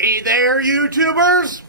Hey there, YouTubers!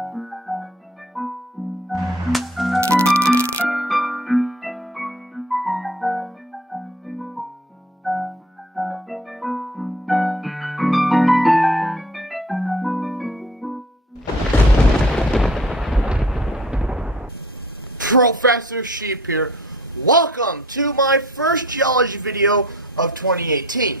Professor Sheep here. Welcome to my first geology video of 2018.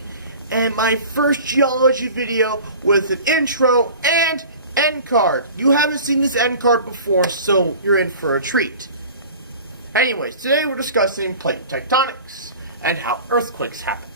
And my first geology video with an intro and end card. You haven't seen this end card before, so you're in for a treat. Anyways, today we're discussing plate tectonics and how earthquakes happen.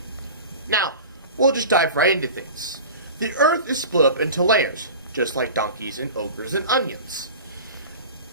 Now, we'll just dive right into things. The Earth is split up into layers, just like donkeys and ogres and onions.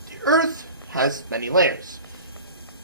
The Earth has many layers.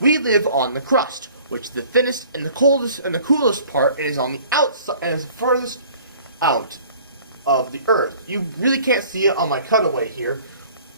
We live on the crust, which is the thinnest and the coldest and the coolest part, and is on the outside and is furthest out of the Earth. You really can't see it on my cutaway here,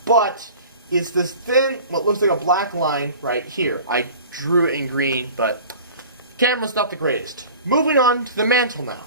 but it's this thin, what looks like a black line right here. I drew it in green, but the camera's not the greatest. Moving on to the mantle now.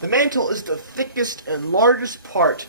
The mantle is the thickest and largest part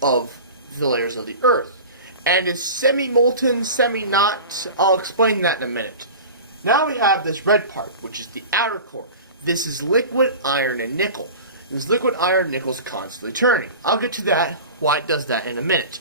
of the layers of the Earth, and is semi-molten, semi-not. I'll explain that in a minute. Now we have this red part, which is the outer core. This is liquid iron and nickel. This liquid iron and nickel is constantly turning. I'll get to that, why it does that in a minute.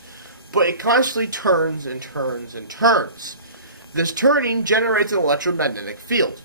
But it constantly turns and turns and turns. This turning generates an electromagnetic field,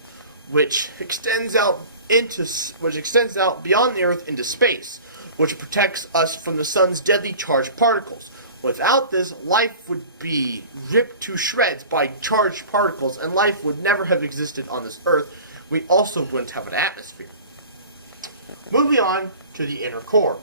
which extends out beyond the Earth into space, which protects us from the sun's deadly charged particles. Without this, life would be ripped to shreds by charged particles, and life would never have existed on this Earth. We also wouldn't have an atmosphere. Moving on to the inner core.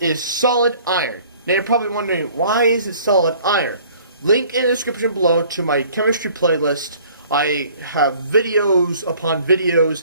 It is solid iron. Now you're probably wondering, why is it solid iron? Link in the description below to my chemistry playlist. I have videos upon videos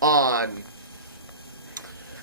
on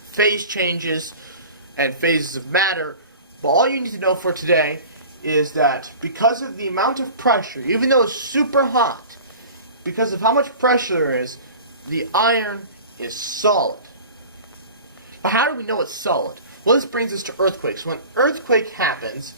phase changes and phases of matter. But all you need to know for today is that because of the amount of pressure, even though it's super hot, because of how much pressure there is, the iron is solid. But how do we know it's solid? Well, this brings us to earthquakes. When an earthquake happens,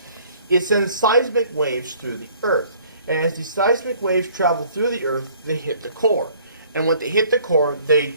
it sends seismic waves through the Earth. And as these seismic waves travel through the Earth, they hit the core. And when they hit the core, they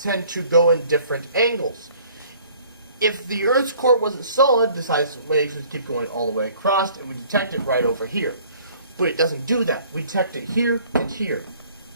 tend to go in different angles. If the Earth's core wasn't solid, the seismic waves would keep going all the way across, and we detect it right over here. But it doesn't do that. We detect it here and here,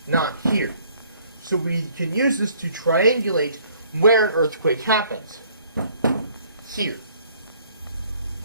not here. So we can use this to triangulate where an earthquake happens. Here.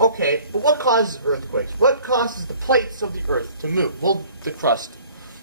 Okay, but what causes earthquakes? What causes the plates of the Earth to move? Well, the crust,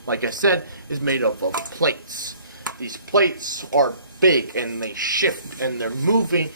like I said, is made up of plates. These plates are big, and they shift, and they're moving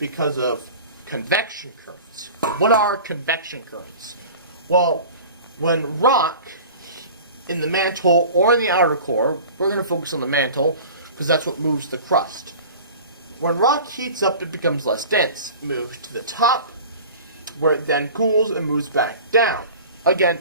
because of convection currents. What are convection currents? Well, when rock in the mantle or in the outer core, we're going to focus on the mantle because that's what moves the crust. When rock heats up, it becomes less dense. It moves to the top, where it then cools and moves back down. Again,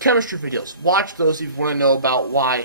chemistry videos. Watch those if you want to know about why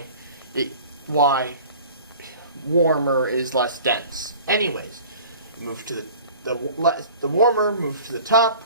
warmer is less dense. Anyways, move to the warmer moves to the top,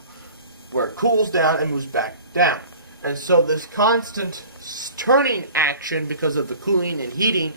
where it cools down and moves back down. And so this constant turning action, because of the cooling and heating,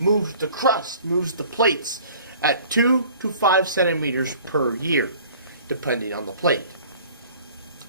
moves the crust, moves the plates at 2 to 5 centimeters per year, depending on the plate.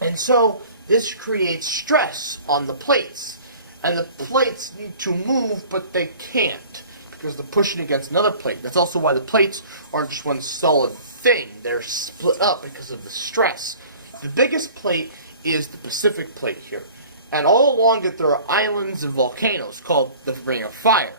And so this creates stress on the plates. And the plates need to move, but they can't, because they're pushing against another plate. That's also why the plates aren't just one solid thing. They're split up because of the stress. The biggest plate is the Pacific plate here. And all along it there are islands and volcanoes called the Ring of Fire.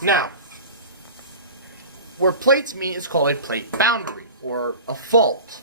Now, where plates meet is called a plate boundary, or a fault.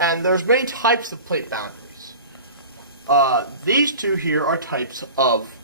And there's many types of plate boundaries. These two here are types of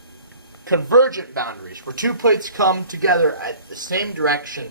convergent boundaries, where two plates come together at the same direction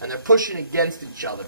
and they're pushing against each other.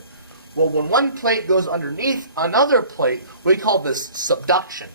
Well, when one plate goes underneath another plate, we call this subduction,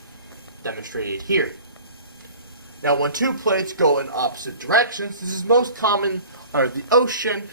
demonstrated here. Now, when two plates go in opposite directions, this is most common under the ocean.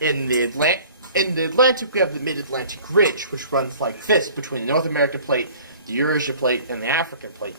In the Atlantic, we have the Mid-Atlantic Ridge, which runs like this between the North American plate, the Eurasia plate, and the African plate.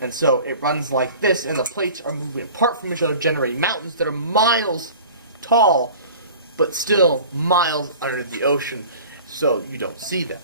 And so it runs like this, and the plates are moving apart from each other, generating mountains that are miles tall, but still miles under the ocean, so you don't see them.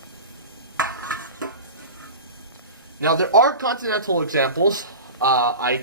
Now, there are continental examples. I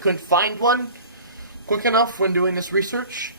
couldn't find one quick enough when doing this research,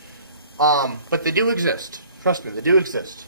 but they do exist. Trust me, they do exist.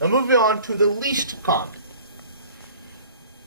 Now, moving on to the least common.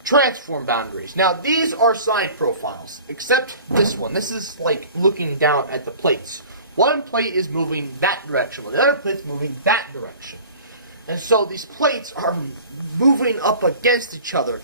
Transform boundaries. Now, these are side profiles, except this one. This is like looking down at the plates. One plate is moving that direction, while the other plate is moving that direction. And so these plates are moving up against each other,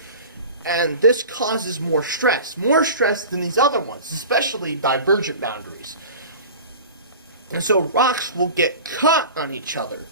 and this causes more stress than these other ones, especially divergent boundaries. And so rocks will get caught on each other.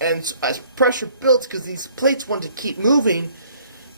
And so as pressure builds, because these plates want to keep moving,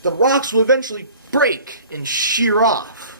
the rocks will eventually break and shear off.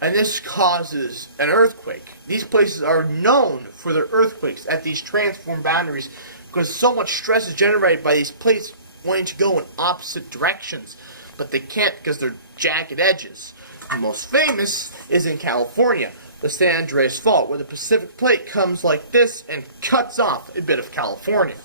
And this causes an earthquake. These places are known for their earthquakes at these transform boundaries because so much stress is generated by these plates wanting to go in opposite directions. But they can't because they're jagged edges. The most famous is in California, the San Andreas Fault, where the Pacific Plate comes like this and cuts off a bit of California.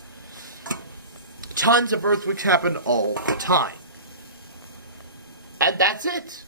Tons of earthquakes happen all the time. And that's it.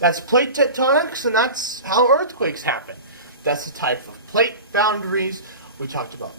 That's plate tectonics, and that's how earthquakes happen. That's the type of plate boundaries. We talked about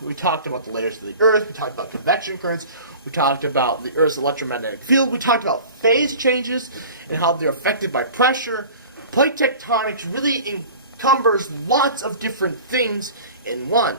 the layers of the Earth. We talked about convection currents. We talked about the Earth's electromagnetic field. We talked about phase changes and how they're affected by pressure. Plate tectonics really encumbers lots of different things in one.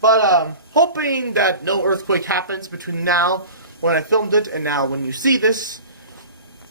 But hoping that no earthquake happens between now when I filmed it and now when you see this,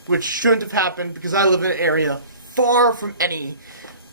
which shouldn't have happened because I live in an area far from any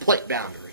plate boundary.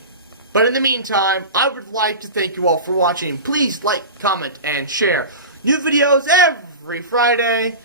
But in the meantime, I would like to thank you all for watching. Please like, comment, and share. New videos every Friday,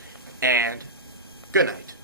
and good night.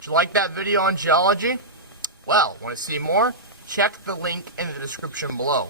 Did you like that video on geology? Well, want to see more? Check the link in the description below.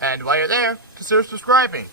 And while you're there, consider subscribing.